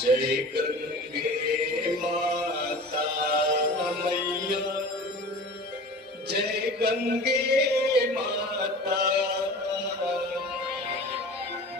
जय गंगे माता मैया, जय गंगे माता।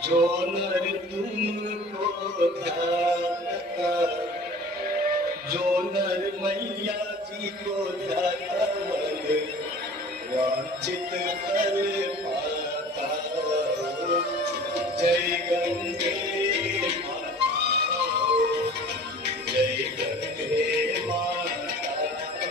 जो नर तुमको ध्याता, जो नर मैया जी को ध्याता, वांछित फल पाता। जय गंगे माता, जय गंगे माता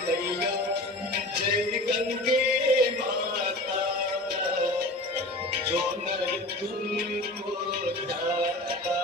मैया, जय गंगे माता। जो नर तुमको ध्याता,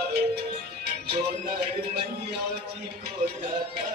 जो नर मैया जी को ध्याता,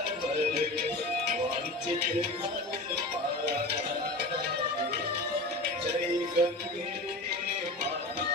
वांछित फल पाता। जय गंगे माता।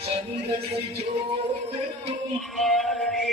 चंद्र सी ज्योत तुम्हारी,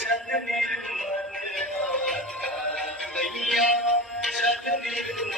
जग निर्मल मैया, जग निर्मल